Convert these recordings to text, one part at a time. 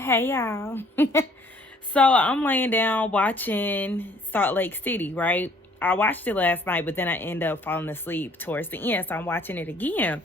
Hey y'all. So I'm laying down watching Salt Lake City, right? I watched it last night, but then I end up falling asleep towards the end, so I'm watching it again.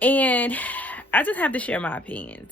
And I just have to share my opinions,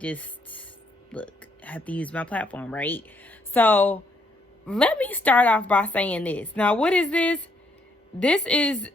just look, I have to use my platform, right? So let me start off by saying this. Now, what is this? This is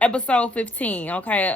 episode 15, okay,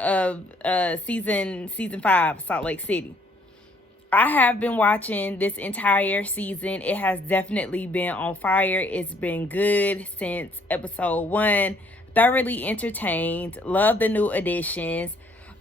of season 5, Salt Lake City. I have been watching this entire season. It has definitely been on fire. It's been good since episode 1. Thoroughly entertained. Love the new additions.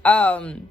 Bronwyn,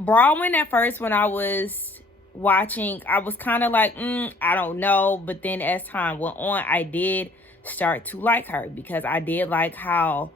at first when I was watching, I was kind of like, I don't know. But then as time went on, I did start to like her because I did like how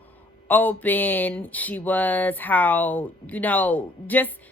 open she was, how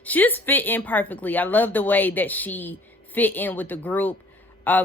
she just fit in perfectly. I love the way that she fit in with the group.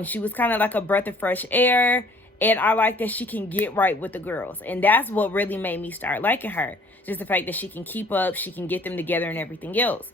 She was kind of like a breath of fresh air, and I like that she can get right with the girls, and that's what really made me start liking her. Just the fact that she can keep up, she can get them together and everything else.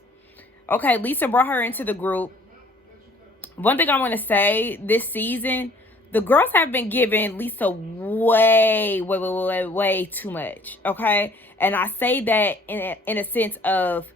Okay, Lisa brought her into the group. One thing I want to say, this season the girls have been giving Lisa way too much, okay? And I say that in a sense of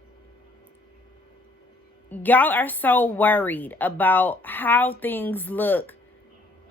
y'all are so worried about how things look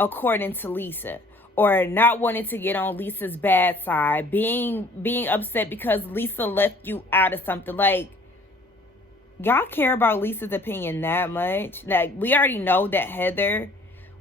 according to Lisa, or not wanting to get on Lisa's bad side, being upset because Lisa left you out of something. Like, y'all care about Lisa's opinion that much? Like, we already know that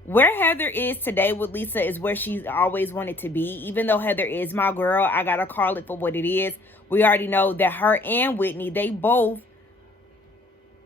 where Heather is today with Lisa is where she's always wanted to be. Even though Heather is my girl, I gotta call it for what it is. We already know that her and Whitney, they both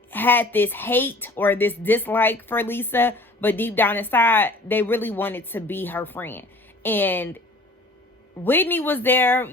had this hate or this dislike for Lisa, but deep down inside, they really wanted to be her friend. And Whitney was there,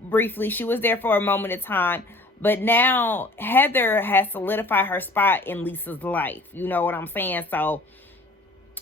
briefly. She was there for a moment of time. But now Heather has solidified her spot in Lisa's life. You know what I'm saying? So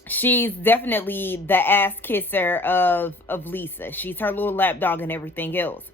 she's definitely the ass kisser of Lisa. She's her little lapdog and everything else.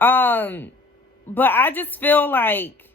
But I just feel like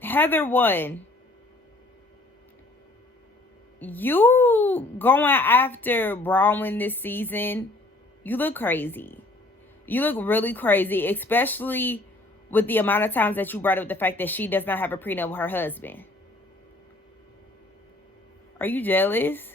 Heather won. You going after Bronwyn this season, you look crazy. You look really crazy, especially with the amount of times that you brought up the fact that she does not have a prenup with her husband. Are you jealous?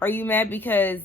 Are you mad because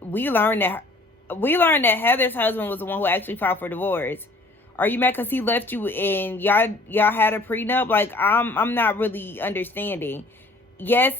we learned that Heather's husband was the one who actually filed for divorce? Are you mad because he left you and y'all had a prenup? Like, I'm not really understanding. Yes,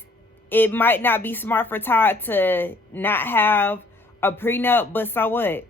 it might not be smart for Todd to not have a prenup, but so what?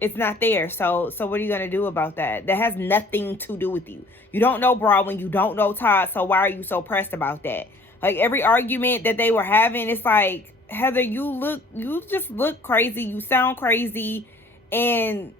It's not there. So what are you gonna do about that? That has nothing to do with you. You don't know Bronwyn, you don't know Todd, so why are you so pressed about that? Like, every argument that they were having, it's like, Heather, you just look crazy. You sound crazy. And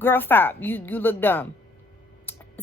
girl, stop. You look dumb.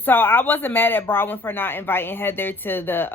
So I wasn't mad at Bronwyn for not inviting Heather to the,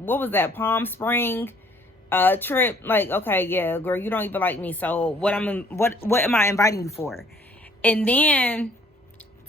what was that, Palm Spring trip. Like, okay, yeah, girl, you don't even like me. So what am I inviting you for? And then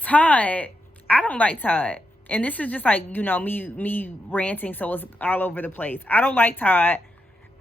Todd, I don't like Todd. And this is just like, me ranting, so it's all over the place. I don't like Todd.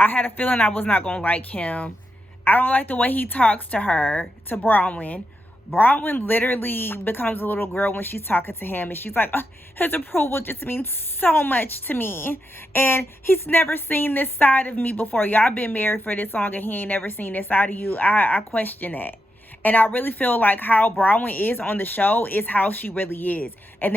I had a feeling I was not going to like him. I don't like the way he talks to Bronwyn. Bronwyn literally becomes a little girl when she's talking to him. And she's like, oh, his approval just means so much to me. And he's never seen this side of me before. Y'all been married for this long and he ain't never seen this side of you. I question that. And I really feel like how Bronwyn is on the show is how she really is. And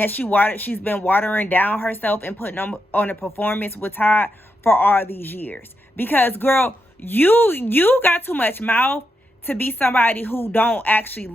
that she's been watering down herself and putting on a performance with Todd for all these years. Because, girl, you got too much mouth to be somebody who don't actually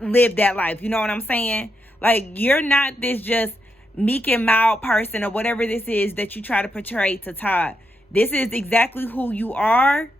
live that life. You know what I'm saying? Like, you're not this just meek and mild person or whatever this is that you try to portray to Todd. This is exactly who you are,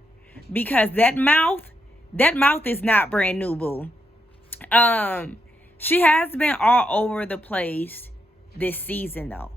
because that mouth is not brand new, boo. She has been all over the place this season, though.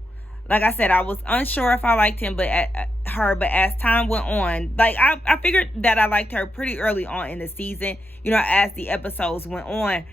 Like I said, I was unsure if I liked him, but as time went on, like I figured that I liked her pretty early on in the season, as the episodes went on.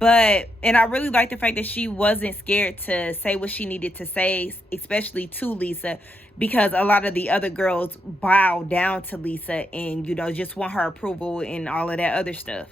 And I really like the fact that she wasn't scared to say what she needed to say, especially to Lisa, because a lot of the other girls bow down to Lisa and, just want her approval and all of that other stuff.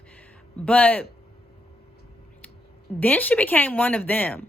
But then she became one of them.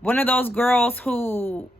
One of those girls who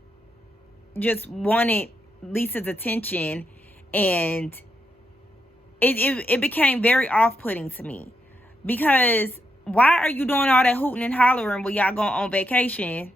just wanted Lisa's attention, and it became very off-putting to me. Because why are you doing all that hooting and hollering when y'all going on vacation?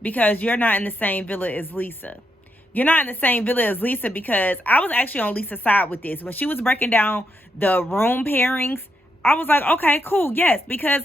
Because you're not in the same villa as Lisa. You're not in the same villa as Lisa, because I was actually on Lisa's side with this. When she was breaking down the room pairings, I was like, okay, cool, yes, because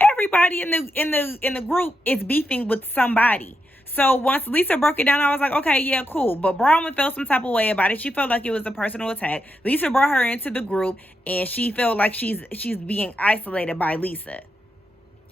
everybody in the group is beefing with somebody. So once Lisa broke it down, I was like, okay, yeah, cool. But Bronwyn felt some type of way about it. She felt like it was a personal attack. Lisa brought her into the group, and she felt like she's being isolated by Lisa.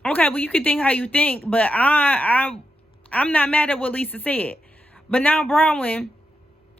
Okay, well, you can think how you think, but I'm not mad at what Lisa said. But now Bronwyn,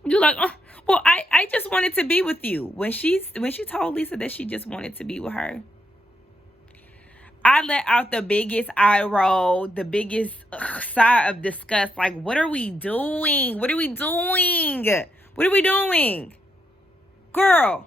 you like, oh, well, I just wanted to be with you. When she told Lisa that she just wanted to be with her, I let out the biggest eye roll, the biggest sigh of disgust. Like, what are we doing? What are we doing? What are we doing? Girl,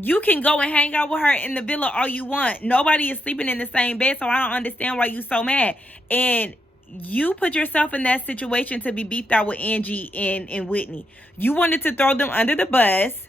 you can go and hang out with her in the villa all you want. Nobody is sleeping in the same bed, so I don't understand why you so mad. And you put yourself in that situation to be beefed out with Angie and Whitney. You wanted to throw them under the bus,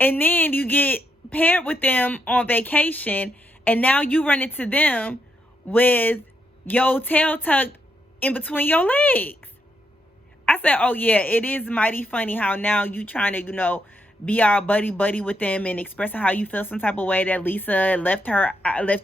and then you get paired with them on vacation, and now you run into them with your tail tucked in between your legs. I said, oh yeah, it is mighty funny how now you trying to, be all buddy with them and expressing how you feel some type of way that Lisa left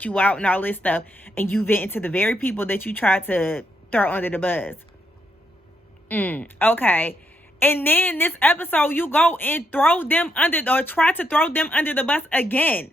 you out and all this stuff, and you vent into the very people that you tried to throw under the bus. Okay. And then this episode, you go and try to throw them under the bus again,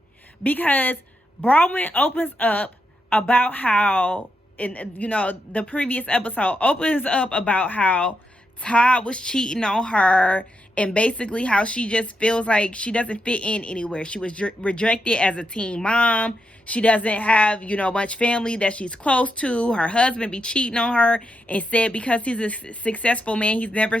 because Bronwyn opens up about how, the previous episode opens up about how Todd was cheating on her, and basically how she just feels like she doesn't fit in anywhere. She was rejected as a teen mom. She doesn't have, much family that she's close to. Her husband be cheating on her, and said because he's a successful man, he's never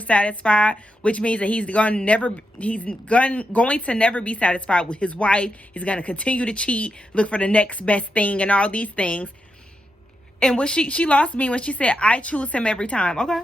satisfied, which means that he's going to never be satisfied with his wife. He's going to continue to cheat, look for the next best thing and all these things. And what she lost me when she said, I choose him every time. Okay.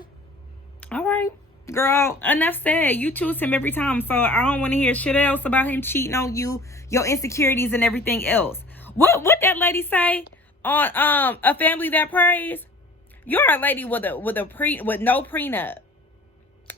All right. Girl, enough said. You choose him every time, so I don't want to hear shit else about him cheating on you, your insecurities and everything else. What that lady say on A Family That Prays? You're a lady with no prenup.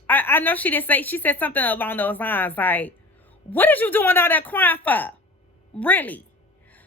I know she didn't say, she said something along those lines like, what did you doing all that crying for? Really?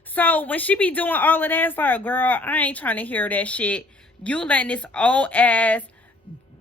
So when she be doing all of that, it's like, girl, I ain't trying to hear that shit. You letting this old ass,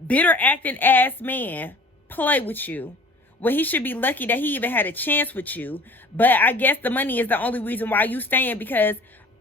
bitter acting ass man play with you, when he should be lucky that he even had a chance with you. But I guess the money is the only reason why you staying, because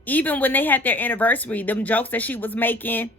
even when they had their anniversary, them jokes that she was making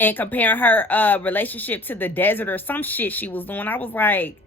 and comparing her relationship to the desert or some shit she was doing, I was like,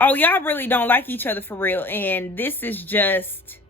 oh, y'all really don't like each other for real, and this is just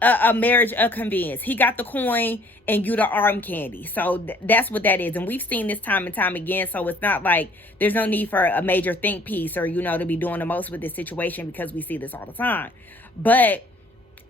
a marriage of convenience. He got the coin and you the arm candy. So that's what that is. And we've seen this time and time again. So it's not like there's no need for a major think piece or, to be doing the most with this situation, because we see this all the time. But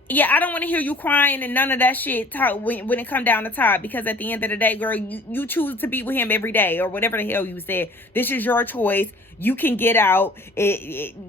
yeah, I don't want to hear you crying and none of that shit when it come down to Todd, because at the end of the day, girl, you choose to be with him every day or whatever the hell you said. This is your choice. You can get out.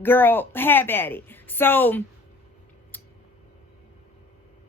Girl, have at it. So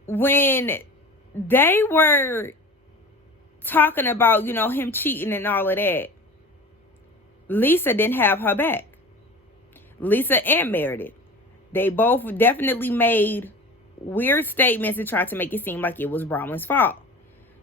when they were talking about, him cheating and all of that, Lisa didn't have her back. Lisa and Meredith, they both definitely made weird statements and tried to make it seem like it was Bronwyn's fault.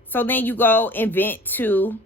So then you go and vent to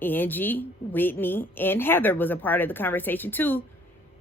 Angie, Whitney, and Heather was a part of the conversation too.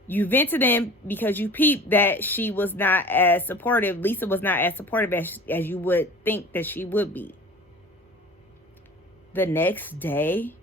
You vent to them because you peeped that she was not as supportive. Lisa was not as supportive as you would think that she would be. The next day,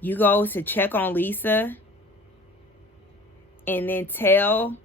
you go to check on Lisa and then tell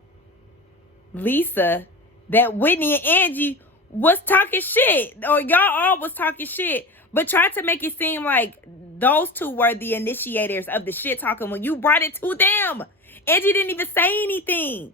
Lisa that Whitney and Angie was talking shit, or y'all all was talking shit, but tried to make it seem like those two were the initiators of the shit talking when you brought it to them. Angie didn't even say anything.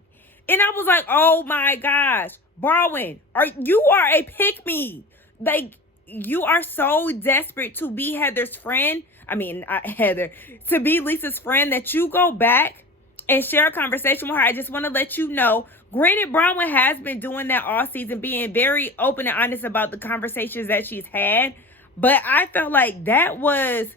And I was like, oh my gosh, Bronwyn, you are a pick-me. Like, you are so desperate to be Heather's friend. I mean, Heather, to be Lisa's friend, that you go back and share a conversation with her. I just want to let you know, granted, Bronwyn has been doing that all season, being very open and honest about the conversations that she's had. But I felt like that was,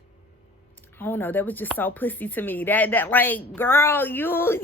I don't know, that was just so pussy to me. That like, girl, you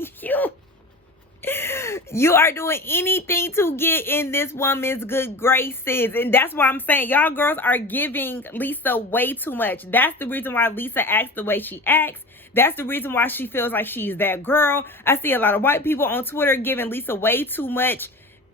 are doing anything to get in this woman's good graces. And that's why I'm saying y'all girls are giving Lisa way too much. That's the reason why Lisa acts the way she acts. That's the reason why she feels like she's that girl. I see a lot of white people on Twitter giving Lisa way too much,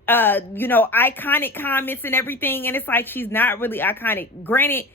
iconic comments and everything. And it's like, she's not really iconic. Granted,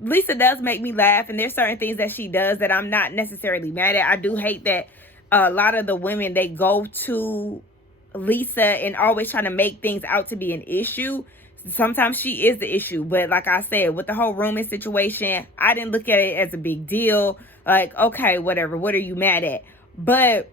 Lisa does make me laugh, and there's certain things that she does that I'm not necessarily mad at. I do hate that a lot of the women, they go to Lisa and always trying to make things out to be an issue. Sometimes she is the issue, but like I said, with the whole rooming situation, I didn't look at it as a big deal. Like, okay, whatever, what are you mad at? But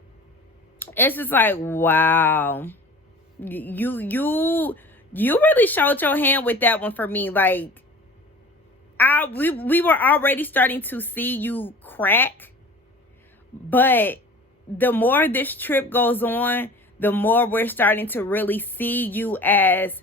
it's just like, wow, you really showed your hand with that one for me. Like, we were already starting to see you crack, but the more this trip goes on, the more we're starting to really see you as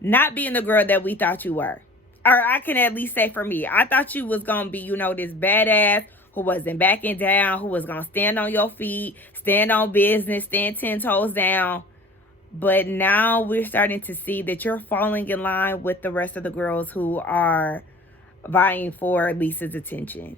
not being the girl that we thought you were. Or I can at least say for me, I thought you was going to be, this badass who wasn't backing down, who was going to stand on your feet, stand on business, stand 10 toes down. But now we're starting to see that you're falling in line with the rest of the girls who are vying for Lisa's attention.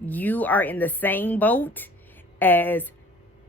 You are in the same boat as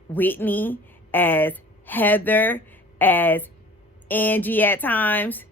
Whitney, as Heather, as Angie at times.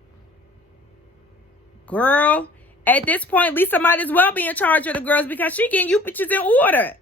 Girl, at this point, Lisa might as well be in charge of the girls, because she getting you bitches in order.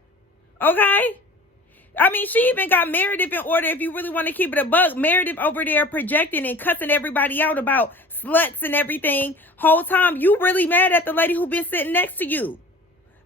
Okay? I mean, she even got Meredith in order, if you really want to keep it a buck. Meredith over there projecting and cussing everybody out about sluts and everything. Whole time, you really mad at the lady who been sitting next to you.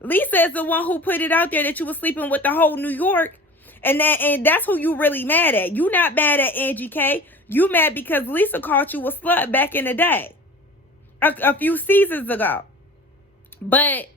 Lisa is the one who put it out there that you were sleeping with the whole New York. And that's who you really mad at. You not mad at Angie K. You mad because Lisa called you a slut back in the day. A few seasons ago. But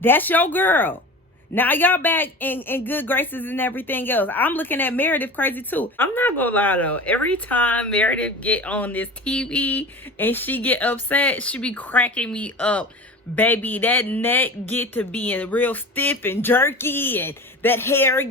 that's your girl. Now y'all back in good graces and everything else. I'm looking at Meredith crazy too. I'm not gonna lie though. Every time Meredith get on this TV and she get upset, she be cracking me up. Baby, that neck get to being real stiff and jerky, and that hair,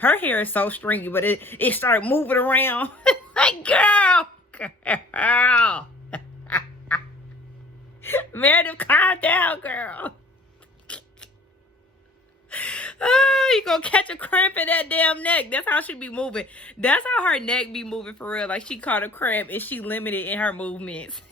her hair is so stringy, but it started moving around. Like, girl. Meredith, calm down, girl. Oh, you gonna catch a cramp in that damn neck. That's how she be moving. That's how her neck be moving for real. Like, she caught a cramp and she limited in her movements.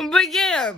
But yeah,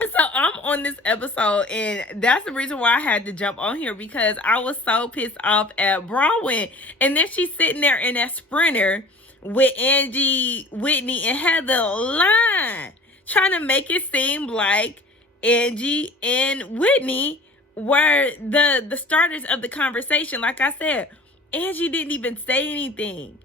so I'm on this episode, and that's the reason why I had to jump on here, because I was so pissed off at Bronwyn. And then she's sitting there in that Sprinter with Angie, Whitney, and Heather line, trying to make it seem like Angie and Whitney were the starters of the conversation. Like I said, Angie didn't even say anything.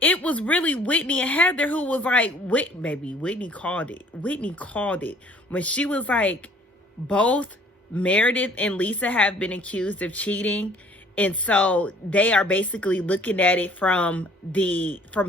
It was really Whitney and Heather who was like, Whitney called it. Whitney called it. When she was like, both Meredith and Lisa have been accused of cheating. And so they are basically looking at it from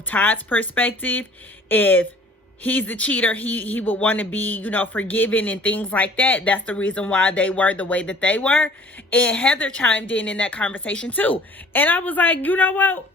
Todd's perspective. If he's the cheater, he would want to be, forgiven and things like that. That's the reason why they were the way that they were. And Heather chimed in that conversation too. And I was like, you know what?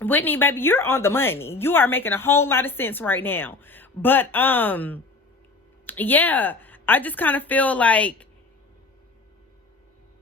Whitney, baby, you're on the money. You are making a whole lot of sense right now. But, yeah, I just kind of feel like,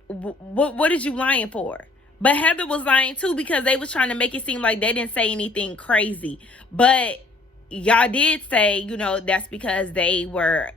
what is you lying for? But Heather was lying too, because they was trying to make it seem like they didn't say anything crazy. But y'all did say, that's because they were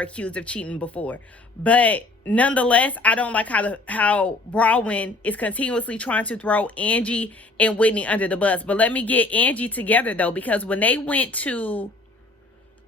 accused of cheating before. But nonetheless, I don't like how Bronwyn is continuously trying to throw Angie and Whitney under the bus. But let me get Angie together though, because when they went to,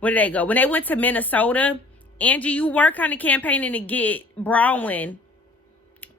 where did they go? When they went to Minnesota, Angie, you were kind of campaigning to get Bronwyn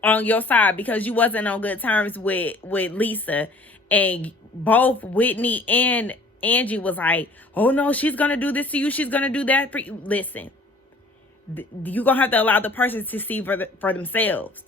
on your side because you wasn't on good terms with Lisa, and both Whitney and Angie was like, oh no, she's gonna do this to you, she's gonna do that for you. Listen, you're gonna have to allow the person to see for themselves.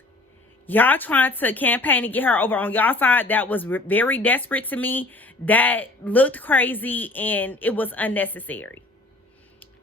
Y'all trying to campaign to get her over on y'all side, that was very desperate to me. That looked crazy and it was unnecessary.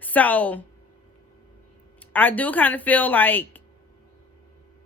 So I do kind of feel like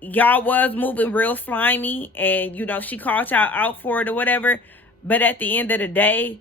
y'all was moving real slimy, and you know, she called y'all out for it or whatever. But at the end of the day,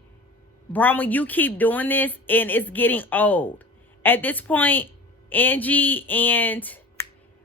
Bronwyn, you keep doing this and it's getting old. At this point, Angie and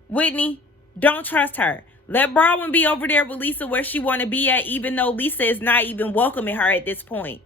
Whitney, don't trust her. Let Bronwyn be over there with Lisa where she want to be at, even though Lisa is not even welcoming her at this point.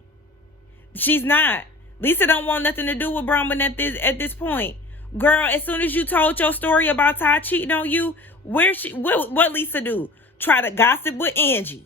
She's not. Lisa don't want nothing to do with Bronwyn at this point. Girl, as soon as you told your story about Todd cheating on you, what Lisa do? Try to gossip with Angie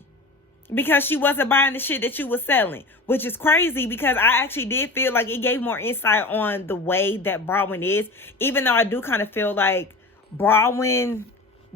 because she wasn't buying the shit that you was selling, which is crazy because I actually did feel like it gave more insight on the way that Bronwyn is, even though I do kind of feel like Bronwyn,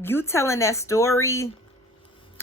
you telling that story,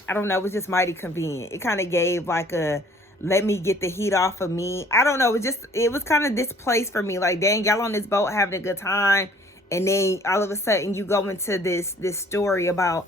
I don't know, it was just mighty convenient. It kind of gave like a, let me get the heat off of me. I don't know. It was kind of displaced for me. Like, dang, y'all on this boat having a good time. And then all of a sudden you go into this story about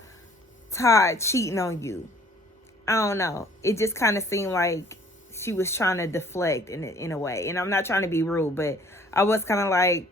Todd cheating on you. I don't know. It just kind of seemed like she was trying to deflect in a way. And I'm not trying to be rude, but I was kind of like,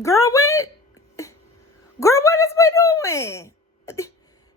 girl, what is we doing?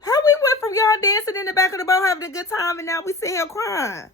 How we went from y'all dancing in the back of the boat having a good time and now we sit here crying?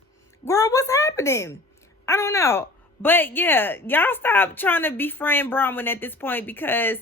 Girl, what's happening? I don't know. But yeah, y'all stop trying to befriend Bronwyn at this point because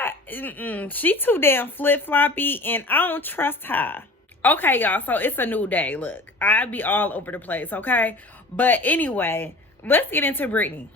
she too damn flip-floppy and I don't trust her. Okay, y'all, so it's a new day. Look, I be all over the place, okay? But anyway, let's get into Britney.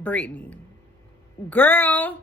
Britney. Girl,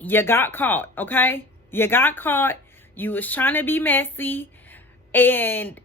you got caught, okay? You got caught. You was trying to be messy, and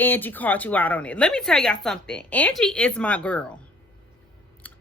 Angie caught you out on it. Let me tell y'all something. Angie is my girl.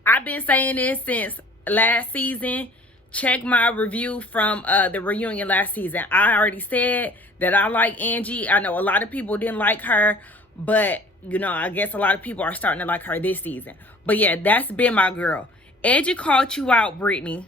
I've been saying this since last season. Check my review from the reunion last season. I already said that I like Angie. I know a lot of people didn't like her, but you know, I guess a lot of people are starting to like her this season. But yeah, that's been my girl. Angie called you out, Britney,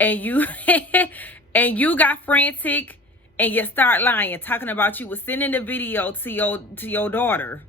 and you and you got frantic and you start lying, talking about you was sending the video to your daughter,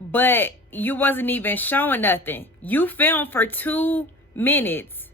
but you wasn't even showing nothing. You filmed for 2 minutes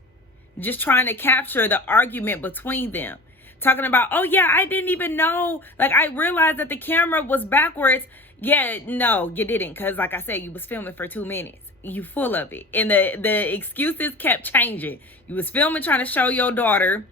just trying to capture the argument between them, talking about, oh yeah, I didn't even know, like I realized that the camera was backwards. Yeah, no, you didn't, because like I said, you was filming for 2 minutes. You full of it, and the excuses kept changing. You was filming trying to show your daughter,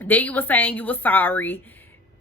then you were saying you were sorry,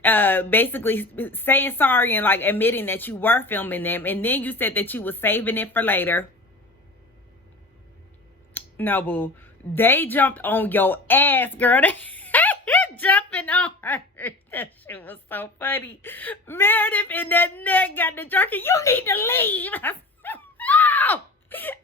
basically saying sorry and like admitting that you were filming them, and then you said that you was saving it for later. No, boo. They jumped on your ass, girl. They jumping on her. That shit was so funny. Meredith in that neck got the jerky. You need to leave. Oh!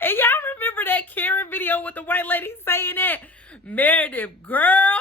And y'all remember that Karen video with the white lady saying that? Meredith, girl,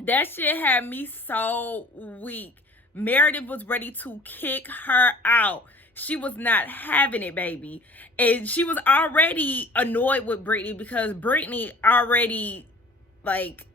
that shit had me so weak. Meredith was ready to kick her out. She was not having it, baby. And she was already annoyed with Britney because Britney already, like,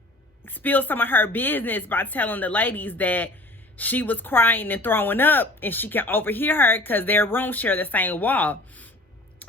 spilled some of her business by telling the ladies that she was crying and throwing up and she can overhear her because their rooms share the same wall.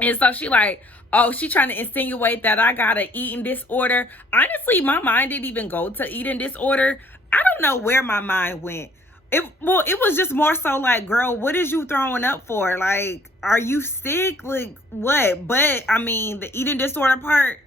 And so she like, oh, she trying to insinuate that I got an eating disorder. Honestly, my mind didn't even go to eating disorder. I don't know where my mind went. It was just more so like, girl, what is you throwing up for? Like, are you sick? Like, what? But, I mean, the eating disorder part,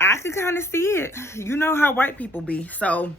I could kind of see it. You know how white people be. So,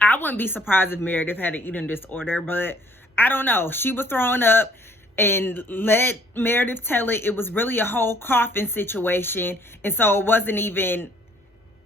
I wouldn't be surprised if Meredith had an eating disorder. But, I don't know. She was throwing up. and let Meredith tell it. It was really a whole coughing situation, and so it wasn't even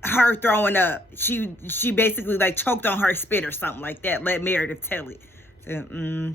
her throwing up. She basically like choked on her spit or something like that. Let Meredith tell it. So,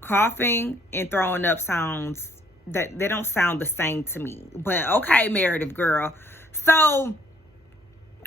coughing and throwing up sounds that they don't sound the same to me. But okay, Meredith girl. So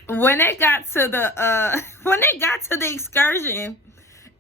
when they got to the excursion,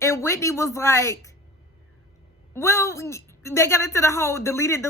and Whitney was like, well, they got into the whole deleted.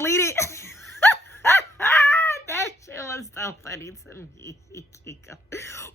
That shit was so funny to me.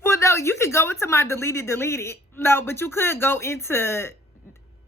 Well, no, you could go into my deleted. No, but you could go into,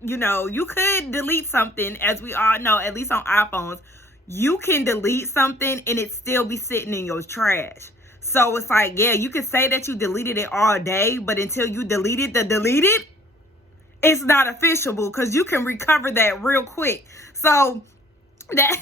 you could delete something, as we all know, at least on iPhones. You can delete something and it still be sitting in your trash. So it's like, yeah, you can say that you deleted it all day, but until you deleted the deleted, it's not official because you can recover that real quick. So that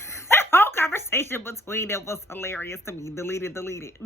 whole conversation between them was hilarious to me. Deleted.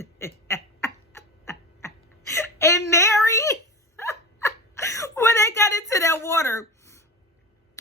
And Mary, when they got into that water,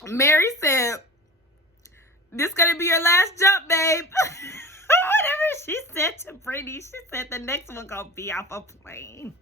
Mary said, "This gonna be your last jump, babe." Whatever she said to Britney, she said the next one gonna be off a plane.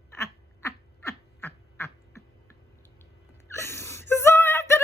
So after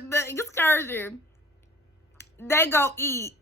the excursion, they go eat.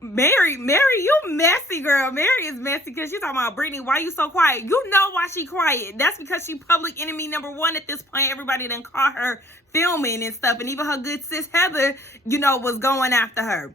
Mary, you messy girl. Mary is messy because she's talking about, Britney, why you so quiet? You know why she quiet. That's because she public enemy #1 at this point. Everybody done caught her filming and stuff. And even her good sis Heather, was going after her.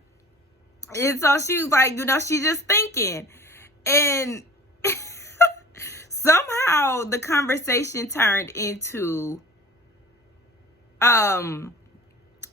And so she was like, she's just thinking. And somehow the conversation turned into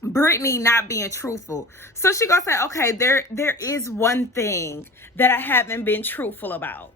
Britney not being truthful. So she gonna say, okay, there is one thing that I haven't been truthful about.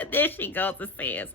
And then she goes and says,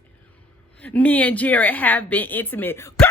me and Jared have been intimate. Girl,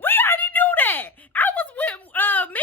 we already knew that. I was with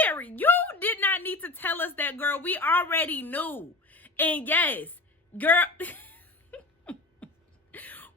Mary. You did not need to tell us that, girl. We already knew. And yes, girl,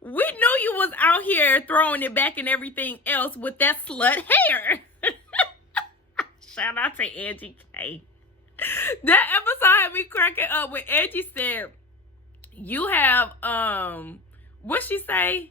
we knew you was out here throwing it back and everything else with that slut hair. Shout out to Angie K. That episode had me cracking up when Angie said, you have, what she say?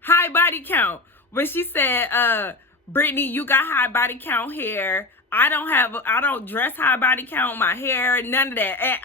High body count. When she said, Britney, you got high body count hair. I don't dress high body count, my hair, none of that. And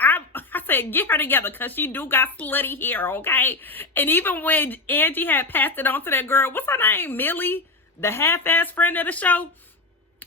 I said, get her together because she do got slutty hair, okay? And even when Angie had passed it on to that girl, what's her name? Millie, the half-ass friend of the show?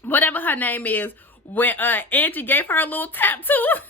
Whatever her name is, when Angie gave her a little tap too.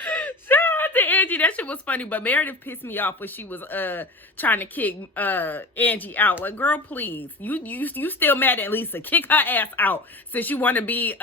Shout out to Angie. That shit was funny, but Meredith pissed me off when she was trying to kick Angie out. Like, girl, please. You still mad at Lisa. Kick her ass out since you want to be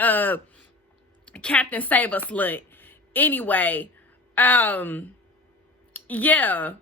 Captain Save a Slut. Anyway, yeah.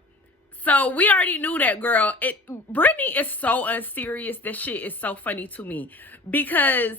So we already knew that, girl. Britney is so unserious. That shit is so funny to me because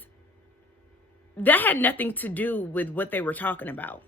that had nothing to do with what they were talking about.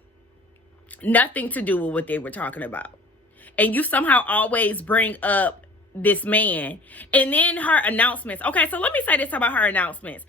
Nothing to do with what they were talking about. And you somehow always bring up this man. And then her announcements. Okay, so let me say this about her announcements.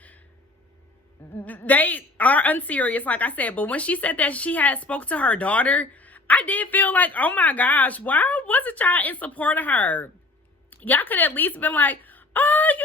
They are unserious, like I said. But when she said that she had spoke to her daughter, I did feel like, oh my gosh, why wasn't y'all in support of her? Y'all could at least been like, oh,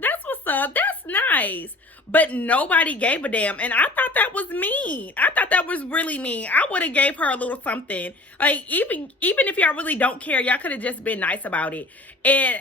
that's what's up. That's nice. But nobody gave a damn. And I thought that was mean. I thought that was really mean. I would have gave her a little something. Like, even if y'all really don't care, y'all could have just been nice about it. And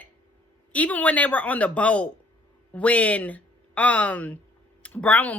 even when they were on the boat, when Bronwyn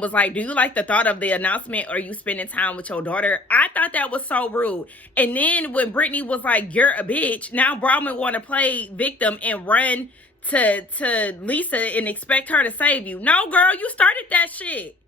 was like, do you like the thought of the announcement or you spending time with your daughter? I thought that was so rude. And then when Britney was like, you're a bitch, now Bronwyn want to play victim and run to Lisa and expect her to save you. No, girl, you started that shit.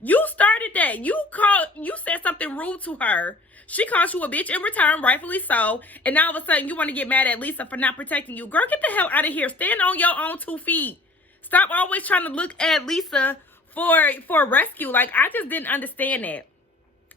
You started that. You said something rude to her. She called you a bitch in return, rightfully so. And now all of a sudden you want to get mad at Lisa for not protecting you. Girl, get the hell out of here. Stand on your own 2 feet. Stop always trying to look at Lisa for rescue. Like, I just didn't understand that.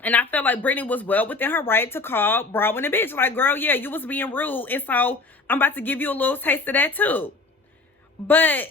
And I felt like Britney was well within her right to call Bronwyn a bitch. Like, girl, yeah, you was being rude. And so I'm about to give you a little taste of that too. But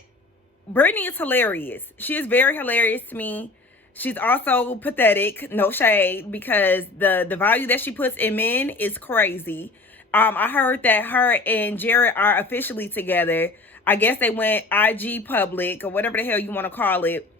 Britney is hilarious. She is very hilarious to me. She's also pathetic, no shade, because the value that she puts in men is crazy. I heard that her and Jared are officially together. I guess they went IG public or whatever the hell you want to call it.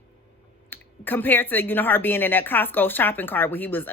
Compared to, you know, her being in that Costco shopping cart where he was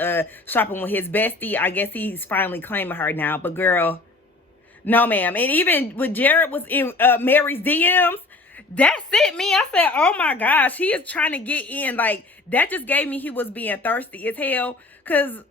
shopping with his bestie. I guess he's finally claiming her now. But girl, no ma'am. And even when Jared was in Mary's DMs, that sent me. I said, oh my gosh, he is trying to get in. Like, that just gave me he was being thirsty as hell. Because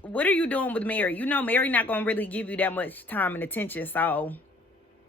what are you doing with Mary? You know Mary not going to really give you that much time and attention. So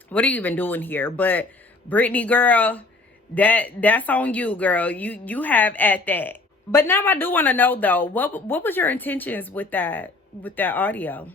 what are you even doing here? But Britney, girl, that's on you, girl. You have at that. But now I do want to know though, what was your intentions with that audio?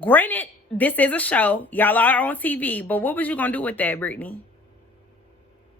Granted, this is a show. Y'all are on TV, but what was you gonna do with that, Britney?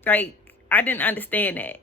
Like, I didn't understand that.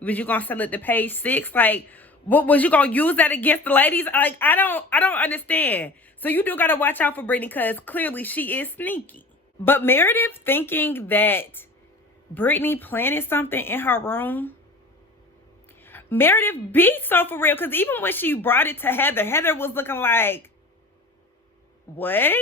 Was you gonna sell it to Page 6? Like, what was you gonna use that against the ladies? Like, I don't understand. So you do gotta watch out for Britney, because clearly she is sneaky. But Meredith thinking that Britney planted something in her room. Meredith be so for real, because even when she brought it to Heather was looking like, what?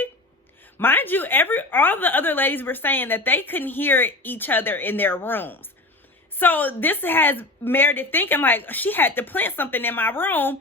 Mind you, all the other ladies were saying that they couldn't hear each other in their rooms. So this has Meredith thinking like she had to plant something in my room.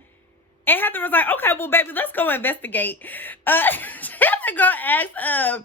And Heather was like, okay, well, baby, let's go investigate. Heather go ask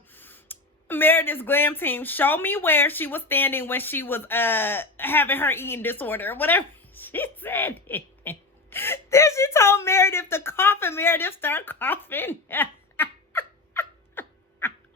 Meredith's glam team, show me where she was standing when she was having her eating disorder or whatever she said. Then she told Meredith to cough, and Meredith started coughing.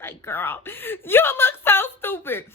Like, girl, you look so stupid.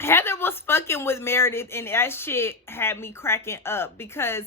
Heather was fucking with Meredith, and that shit had me cracking up, because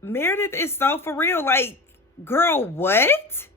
Meredith is so for real. Like, girl, what?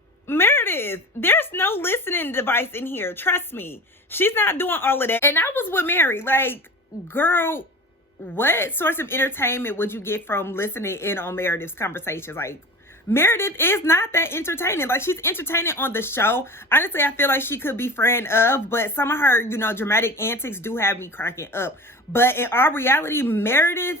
Meredith, there's no listening device in here. Trust me. She's not doing all of that. And I was with Mary. Like, girl, what sorts of entertainment would you get from listening in on Meredith's conversations? Like, Meredith is not that entertaining. Like, she's entertaining on the show. Honestly, I feel like she could be friend of, but some of her, you know, dramatic antics do have me cracking up. But in our reality, Meredith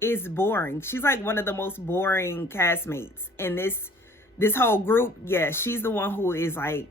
is boring. She's like one of the most boring castmates in this whole group. Yeah, she's the one who is like,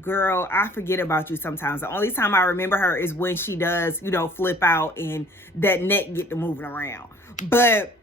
girl, I forget about you sometimes. The only time I remember her is when she does, you know, flip out and that neck get to moving around. But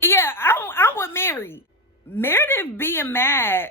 yeah, I'm with Mary. Meredith being mad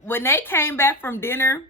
when they came back from dinner,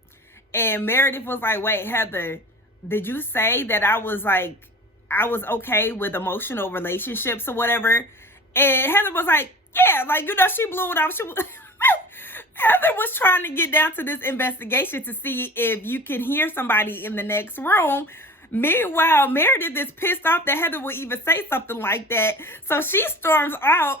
and Meredith was like, wait, Heather, did you say that I was okay with emotional relationships or whatever? And Heather was like, yeah, like, you know, she blew it off. Heather was trying to get down to this investigation to see if you can hear somebody in the next room. Meanwhile, Meredith is pissed off that Heather would even say something like that. So she storms out.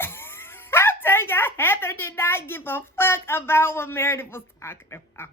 I tell you, Heather did not give a fuck about what Meredith was talking about.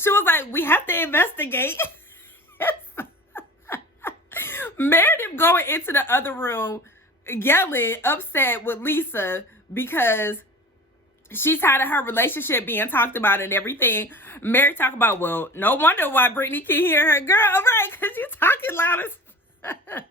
She was like, we have to investigate. Meredith going into the other room, yelling, upset with Lisa because she's tired of her relationship being talked about and everything. Mary talk about, well, no wonder why Britney can hear her. Girl, right, because you talking loud as fuck.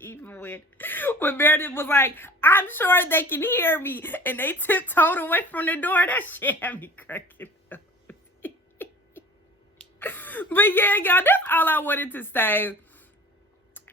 Even when Meredith was like, I'm sure they can hear me, and they tiptoed away from the door. That shit had me cracking up. But yeah, y'all, that's all I wanted to say.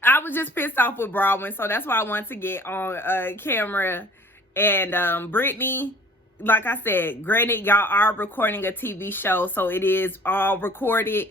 I was just pissed off with Bronwyn, so that's why I wanted to get on camera. And Britney, like I said, granted, y'all are recording a TV show, so it is all recorded.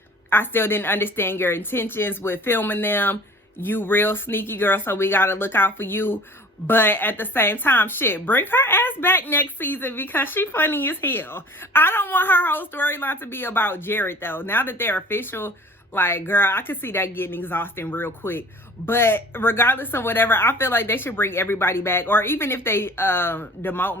I still didn't understand your intentions with filming them. You real sneaky girl, so we gotta look out for you. But at the same time, shit, bring her ass back next season because she funny as hell. I don't want her whole storyline to be about Jared, though. Now that they're official, like, girl, I could see that getting exhausting real quick. But regardless of whatever, I feel like they should bring everybody back. Or even if they demote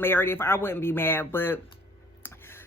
Meredith, I wouldn't be mad. But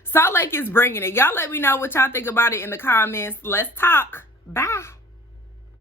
Salt Lake is bringing it. Y'all let me know what y'all think about it in the comments. Let's talk. Bye.